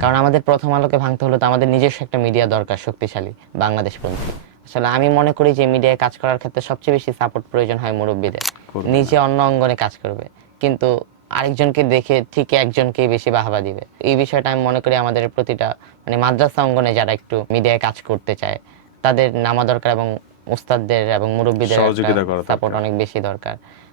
কারণ আমাদের প্রথম আলোকে ভাঙতে হলে তো আমাদের নিজস্ব একটা মিডিয়া দরকার, শক্তিশালী বাংলাদেশপন্থী। আসলে আমি মনে করি যে মিডিয়ায় কাজ করার ক্ষেত্রে সবচেয়ে বেশি সাপোর্ট প্রয়োজন হয় মুরব্বীদের। নিজে অন্য অঙ্গনে কাজ করবে, কিন্তু আরেকজনকে দেখে ঠিক একজনকেই বেশি বাহবা দিবে। এই বিষয়টা আমি মনে করি আমাদের প্রতিটা মাদ্রাসা অঙ্গনে যারা একটু মিডিয়ায় কাজ করতে চায় তাদের নামা দরকার, এবং উস্তাদদের এবং মুরব্বীদের সাপোর্ট অনেক বেশি দরকার।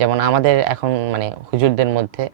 যেমন আমাদের এখন হুজুরদের মধ্যে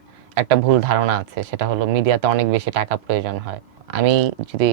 একটা ভুল ধারণা আছে, সেটা হলো মিডিয়াতে অনেক বেশি টাকা প্রয়োজন হয়। আমি যদি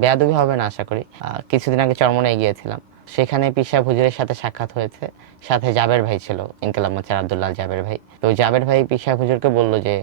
বেয়াদবি হবে না আশা করি, কিছুদিন আগে চরমনায় গিয়েছিলাম, সেখানে পীর সাহেব হুজুরের সাথে সাক্ষাৎ হয়েছে, সাথে জাবের ভাই ছিল, ইনকিলাব মোর্চার আব্দুল্লাহ জাবের ভাই। তো জাবের ভাই পীর সাহেব হুজুরকে বলল যে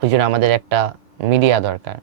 হুজুর আমাদের একটা মিডিয়া দরকার,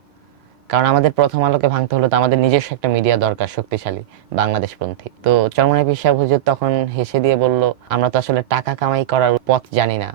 কারণ আমাদের প্রথম আলোকে ভাঙতে হলে তো আমাদের নিজস্ব একটা মিডিয়া দরকার, শক্তিশালী বাংলাদেশপন্থী। তো চরমনায় পীর সাহেব হুজুর তখন হেসে দিয়ে বলল, আমরা তো আসলে টাকা কামাই করার পথ জানি না,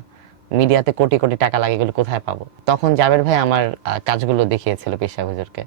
মিডিয়াতে কোটি কোটি টাকা লাগে, এগুলো কোথায় পাবো। তখন জাবের ভাই আমার কাজগুলো দেখিয়েছিল পীর সাহেব হুজুরকে,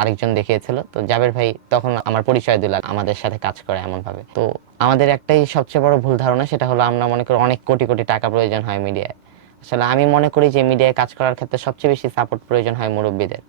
আরেকজন দেখিয়েছিল। তো জাবের ভাই তখন আমার পরিচয় দিল, আমাদের সাথে কাজ করে এমন ভাবে। তো আমাদের একটাই সবচেয়ে বড় ভুল ধারণা, সেটা হলো আমরা মনে করি অনেক কোটি কোটি টাকা প্রয়োজন হয় মিডিয়ায়। আসলে আমি মনে করি যে মিডিয়ায় কাজ করার ক্ষেত্রে সবচেয়ে বেশি সাপোর্ট প্রয়োজন হয় মুরব্বীদের।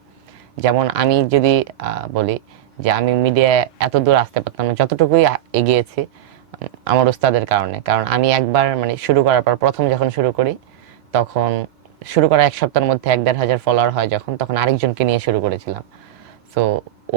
যেমন আমি যদি বলি যে আমি মিডিয়ায় এত দূর আসতে পারতাম না, যতটুকুই এগিয়েছি আমার ওস্তাদের কারণে। কারণ আমি একবার শুরু করার পর, প্রথম যখন শুরু করি, তখন শুরু করা এক সপ্তাহের মধ্যে 1-1.5 হাজার ফলোয়ার হয় তখন আরেকজনকে নিয়ে শুরু করেছিলাম। সো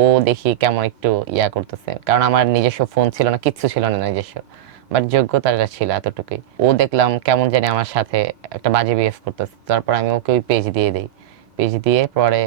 ও দেখি কেমন একটু করতেছে, কারণ আমার নিজস্ব ফোন ছিল না, কিচ্ছু ছিল না নিজস্ব, বাট যোগ্যতাটা ছিল এতটুকুই। ও দেখলাম কেমন জানি আমার সাথে একটা বাজে বিহেভ করতেছে, তারপর আমি ওকে ওই পেজ দিয়ে দিই। পেজ দিয়ে পরে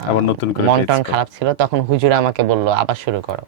আবার নতুন করে মন টন খারাপ ছিল, তখন হুজুর আমাকে বলল আবার শুরু করো।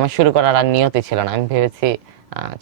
আমার শুরু করার আর নিয়তই ছিল না, আমি ভেবেছি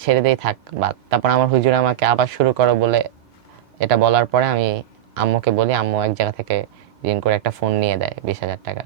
ছেড়ে দিয়ে থাক বা। তারপর আমার হুজুর আমাকে আবার শুরু করো বলে, এটা বলার পরে আমি আম্মুকে বলি, আম্মু এক জায়গা থেকে ঋণ করে একটা ফোন নিয়ে দেয় 20,000 টাকা।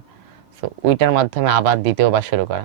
সো ওইটার মাধ্যমে আবার দ্বিতীয়বার শুরু করা।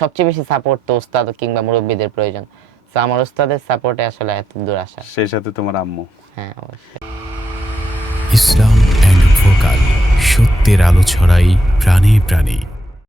সবচেয়ে বেশি সাপোর্ট তো ওস্তাদ কিংবা মুরব্বীদের প্রয়োজন। সো আমার ওস্তাদের সাপোর্টে আসলে এত দূর আসা। সেই সাথে তোমার আম্মু। হ্যাঁ, অবশ্যই। ইসলাম অ্যান্ড ভোকাল, সত্যের আলো ছড়াই প্রাণে প্রাণে।